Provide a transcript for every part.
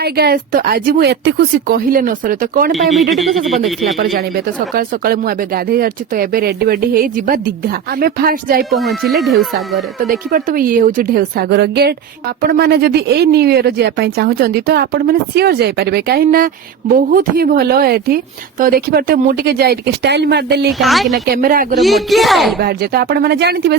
Hi guys तो आज मु एते खुशी कहिले न सरे तो कोन पाई वीडियो टिको सब देखला पर जानिबे तो सकाळ सकाळ मु एबे गाधे जाछि तो एबे रेडी वेडी हे जिबा दिघा आमे फास्ट जाई पहुंचिले ढेउसागर तो देखि परतो ये होछि ढेउसागर गेट आपण माने जदी ए न्यू ईयर जे पई चाहू चंदी तो आपण माने सियोर जाई परिबे काहे ना बहुत ही भलो एठी तो देखि परतो मु टिके जाई टिके स्टाइल मार देली काहे कि ना कैमरा आगर मो स्टाइल बाहर जे तो आपण माने जानिथिबे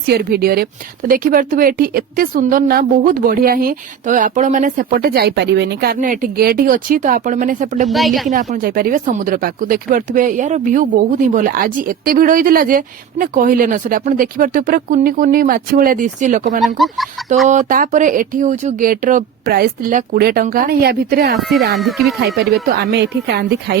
सियोर वीडियो रे तो देखि परतो एठी एते सुंदर ना बहुत बढ़िया ही तो आपण माने सेपटे जाई परिबेनी कारण एठी गेट ही अच्छी तो आपण माने सेपटे बुलिकिना आपण जाई परिबे समुद्र पाकु देखि परथबे यार व्यू बहुत ही भलो आज एते भिड़ होइतिला जे माने कहिले न सरे आपण देखि परथबे पूरा कुन्नी कुन्नी माछी भलिया दिसछि लोक माननकु तो तापरे एठी होछु गेट रो प्राइस थिला 20 टंका या भितरे आसी रांधी की भी खाई परिबे तो आमे एठी रांधी खाई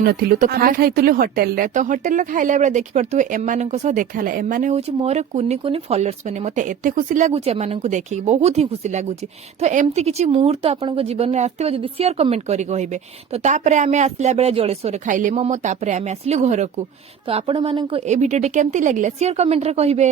नथिलु तो फा खाइतुलु होटल रे तो होटल रे खाइला बेले देखि परथबे एमाननको सह देखाला एमाने होछि मोर कुन्नी कुन्नी फॉलोअर्स माने मते एते खुशी लागुछि एमाननको देखि बहुत ही खुशी लागुछि तो एम्ति किछि मुहूर्त आपनको जीवन रे आस्थिबो जदी शेयर कमेंट करी कहिबे तो तापरे आमे आसला बेले जळेश्वर खाइले मोमो तापरे आमे आसली घरकू तो आपण माननको ए वीडियो टे केमति लागला शेयर कमेंट रे कहिबे।